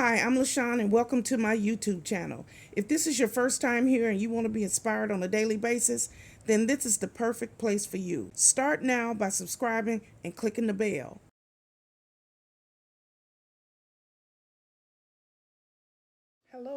Hi, I'm LaShawn and welcome to my YouTube channel. If this is your first time here and you want to be inspired on a daily basis, then this is the perfect place for you. Start now by subscribing and clicking the bell.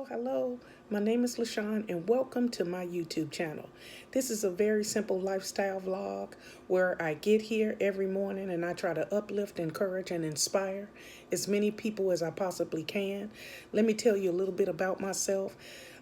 Hello. My name is LaShawn and welcome to my YouTube channel. This is a very simple lifestyle vlog where I get here every morning and I try to uplift, encourage, and inspire as many people as I possibly can. Let me tell you a little bit about myself.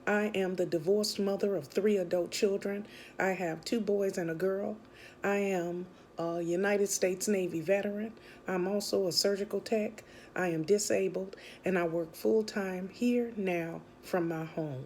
I am the divorced mother of 3 adult children. I have 2 boys and a girl. I am a United States Navy veteran. I'm also a surgical tech. I am disabled and I work full-time here now from my home.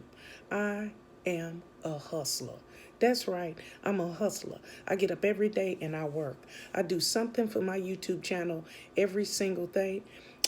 I am a hustler. That's right, I'm a hustler. I get up every day and I work. I do something for my YouTube channel every single day.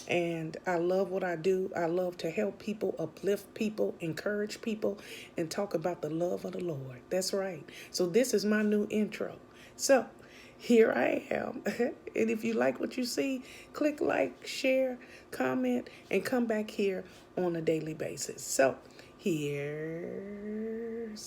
And I love what I do. I love to help people, uplift people, encourage people, and talk about the love of the Lord. That's right. So this is my new intro. So here I am. And if you like what you see, click like, share, comment, and come back here on a daily basis. So here's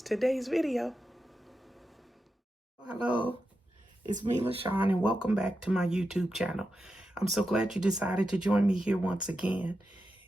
today's video. Hello, it's me, LaShawn, and welcome back to my YouTube channel. I'm so glad you decided to join me here once again.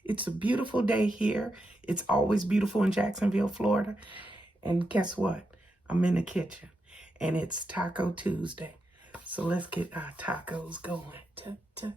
It's a beautiful day here. It's always beautiful in Jacksonville, Florida. And guess what? I'm in the kitchen, and it's Taco Tuesday. So let's get our tacos going. Taco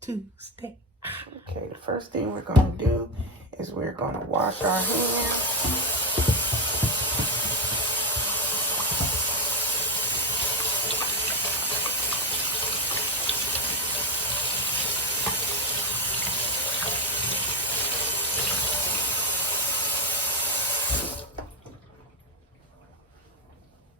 Tuesday. Okay, the first thing we're going to do is we're going to wash our hands.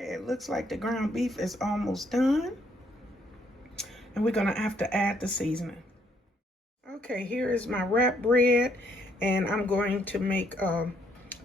Okay, it looks like the ground beef is almost done. And we're gonna have to add the seasoning. Okay, here is my wrap bread, and I'm going to make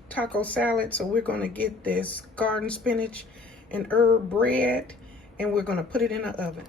taco salad. So we're gonna get this garden spinach and herb bread, and we're gonna put it in the oven.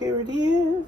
Here it is.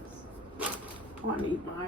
Oh, I need my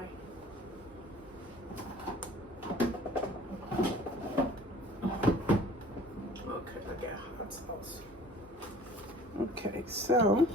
Okay, so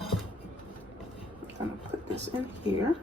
I'm gonna put this in here.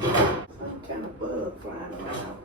Some kind of bug flying around.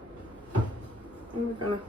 And we're gonna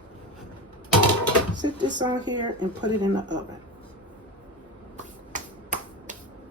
sit this on here and put it in the oven.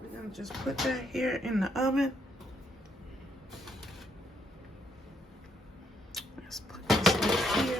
We're gonna just put that here in the oven. Let's put this right here.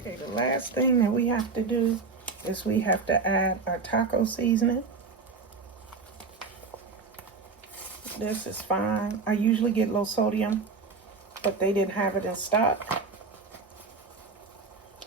Okay, the last thing that we have to do is we have to add our taco seasoning. This is fine. I usually get low sodium, but they didn't have it in stock.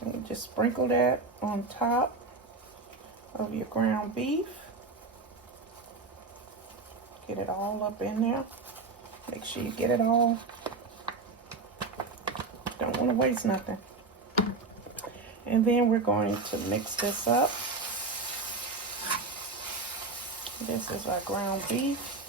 And you just sprinkle that on top of your ground beef. Get it all up in there. Make sure you get it all. Don't want to waste nothing. And then we're going to mix this up. This is our ground beef.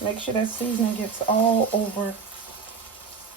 Make sure that seasoning gets all over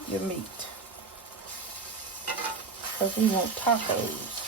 your meat, because we want tacos.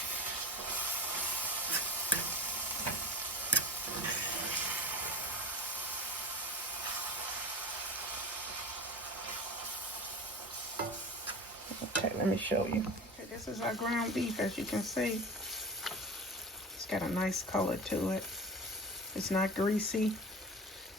Okay, let me show you. Okay, this is our ground beef. As you can see, it's got a nice color to it. It's not greasy.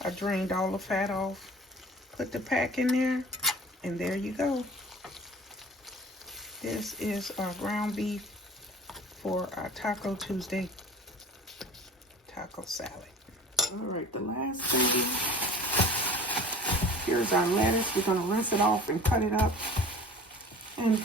I drained all the fat off. Put the pack in there, and there you go. This is our ground beef for our Taco Tuesday taco salad. All right, the last thing, here's our lettuce. We're gonna rinse it off and cut it up. then,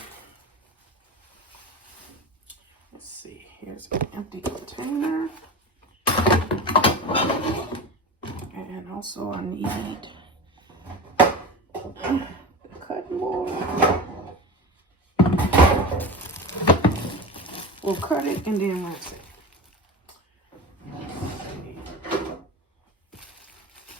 let's see, here's an empty container. And also I need the cutting board. We'll cut it and then rinse it.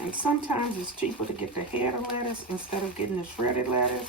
And sometimes it's cheaper to get the head of lettuce instead of getting the shredded lettuce.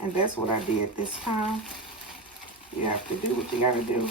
And that's what I did this time. You have to do what you gotta do.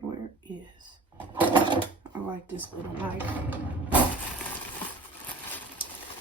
Where is? I like this little knife.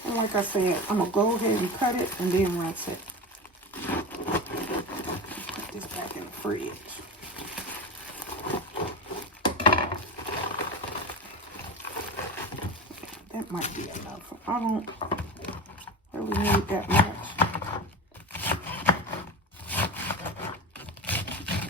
And like I said, I'm gonna go ahead and cut it and then rinse it. Put this back in the fridge. That might be enough. I don't really need that much.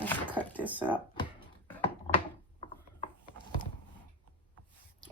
Let's cut this up.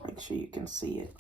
Make sure you can see it.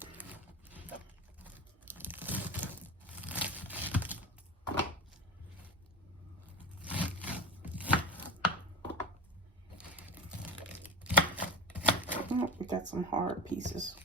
Oh, we got some hard pieces.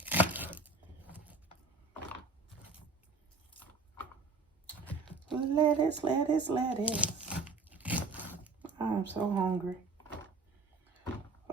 Lettuce, lettuce, lettuce. I'm so hungry.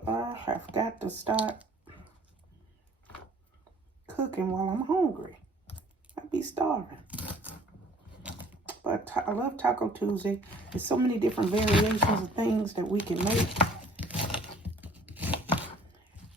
I have got to start cooking while I'm hungry. I'd be starving. But I love Taco Tuesday. There's so many different variations of things that we can make.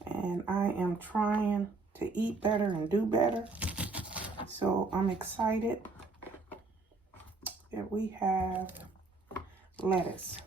And I am trying to eat better and do better. So I'm excited that we have lettuce.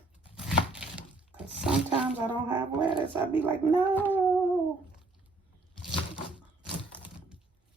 Because sometimes I don't have lettuce. I'd be like, no.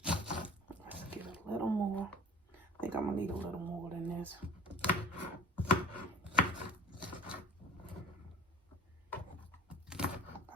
Let's get a little more. I think I'm going to need a little more than this.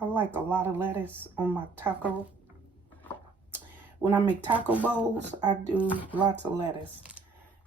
I like a lot of lettuce on my taco. When I make taco bowls, I do lots of lettuce.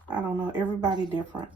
I don't know, everybody different.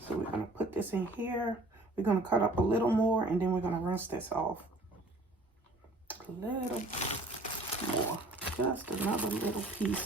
So we're gonna put this in here. We're gonna cut up a little more and then we're gonna rinse this off. A little more, just another little piece.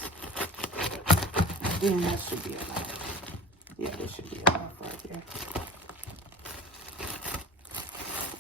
Then that should be enough. Yeah, this should be enough right here.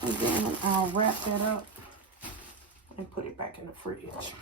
And then I'll wrap that up and put it back in the fridge.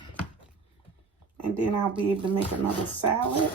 And then I'll be able to make another salad.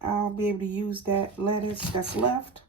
I'll be able to use that lettuce that's left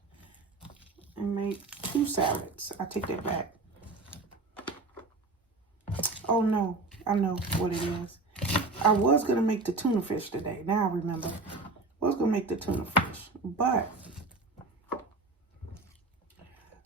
and make 2 salads. I take that back. Oh no, I know what it is. I was gonna make the tuna fish today. Now I remember. I was gonna make the tuna fish, but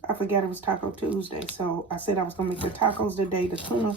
I forgot it was Taco Tuesday. So I said I was gonna make the tacos today, the tuna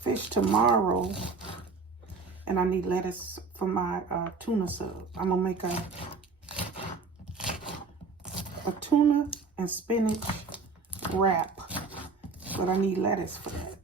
fish tomorrow. And I need lettuce for my tuna sub. I'm gonna make a tuna and spinach wrap, but I need lettuce for that.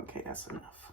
Okay, that's enough.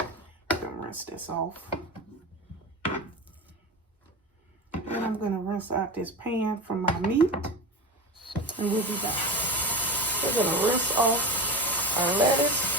I'm gonna rinse this off. Then I'm gonna rinse out this pan from my meat, and we'll be back. We're gonna rinse off our lettuce.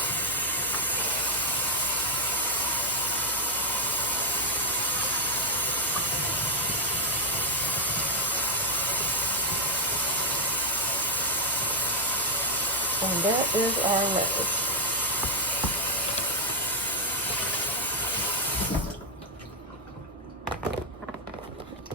And that is our lettuce.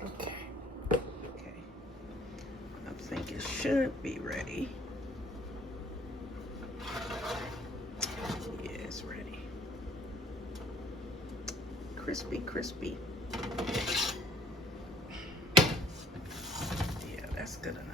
Okay. I think it should be ready. Yeah, it's ready. Crispy, crispy. Yeah, that's good enough.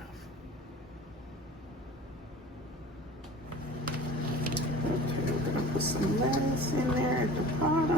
Put some lettuce in there at the bottom.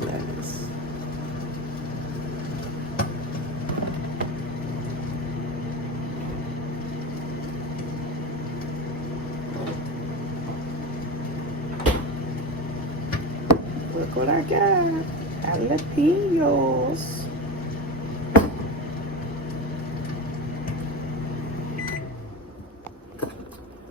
lettuce, lettuce. Look what I got. Jalapenos.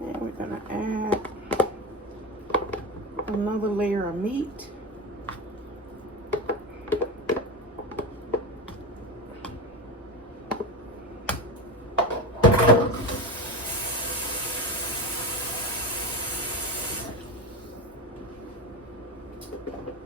And we're gonna add another layer of meat.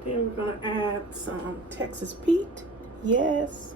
Then we're gonna add some Texas Pete. Yes.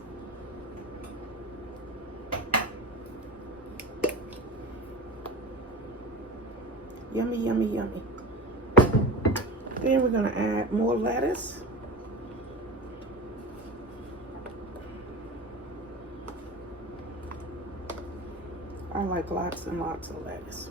Yummy, yummy, yummy. Then we're gonna add more lettuce. I like lots and lots of lettuce.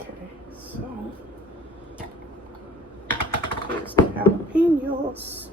Okay, so here's the jalapenos.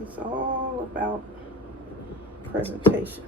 It's all about presentation.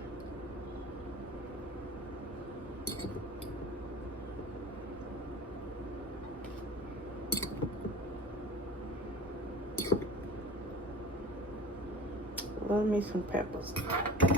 Love me some peppers.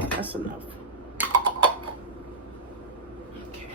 That's enough. Okay.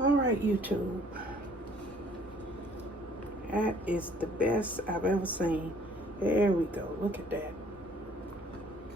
All right, YouTube. That is the best I've ever seen. There we go. Look at that.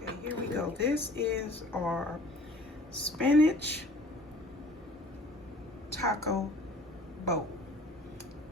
Okay, here we go. This is our spinach taco bowl.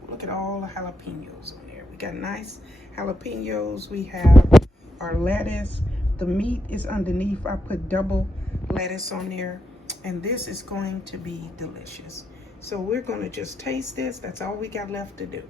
Look at all the jalapenos on there. We got nice jalapenos. We have our lettuce. The meat is underneath. I put double lettuce on there. And this is going to be delicious. So we're going to just taste this. That's all we got left to do.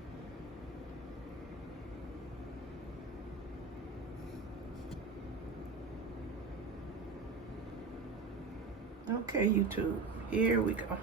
Okay, YouTube, here we go.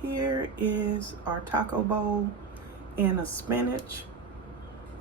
Here is our taco bowl and a spinach.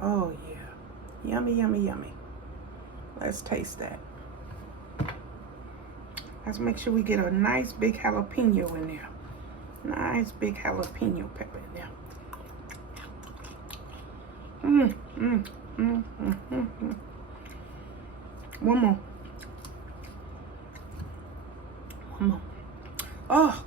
Oh yeah, yummy, yummy, yummy. Let's taste that. Let's make sure we get a nice big jalapeno in there. Nice big jalapeno pepper in there. One more. One more. Oh,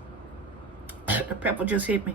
the pepper just hit me.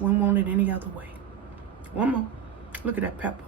Wouldn't want it any other way. One more. Look at that pepper.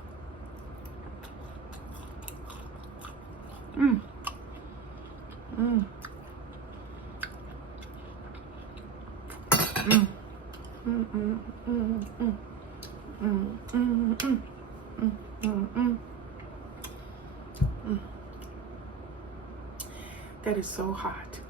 That is so hot.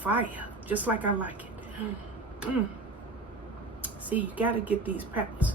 Fire, just like I like it. See, you gotta get these peppers.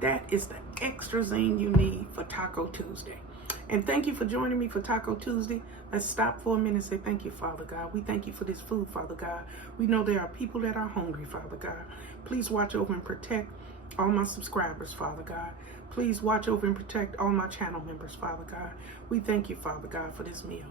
That is the extra zing you need for Taco Tuesday. And thank you for joining me for Taco Tuesday. Let's stop for a minute and say thank you, Father God. We thank you for this food, Father God. We know there are people that are hungry, Father God. Please watch over and protect all my subscribers, Father God. Please watch over and protect all my channel members, Father God. We thank you, Father God, for this meal.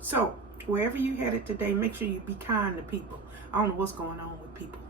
So, wherever you headed today, make sure you be kind to people. I don't know what's going on with people.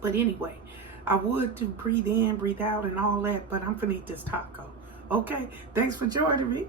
But anyway, I would to breathe in, breathe out, and all that, but I'm finna eat this taco. Okay? Thanks for joining me.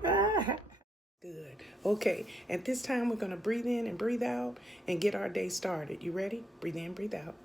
Good. Okay, at this time, we're gonna breathe in and breathe out and get our day started. You ready? Breathe in, breathe out.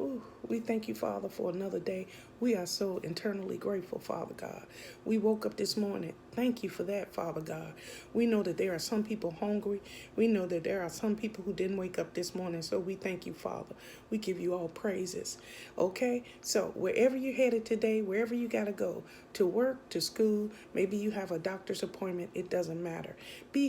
Ooh, Ooh, we thank you, Father, for another day. We are so internally grateful, Father God. We woke up this morning. Thank you for that, Father God. We know that there are some people hungry. We know that there are some people who didn't wake up this morning. So we thank you, Father. We give you all praises. Okay? So wherever you're headed today, wherever you got to go, to work, to school, maybe you have a doctor's appointment, it doesn't matter. Be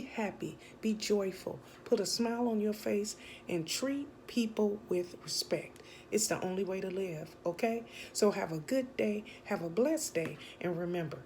happy. Be joyful. Put a smile on your face and treat people with respect. It's the only way to live, okay? So have a good day, have a blessed day, and remember,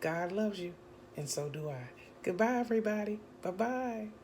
God loves you, and so do I. Goodbye, everybody. Bye-bye.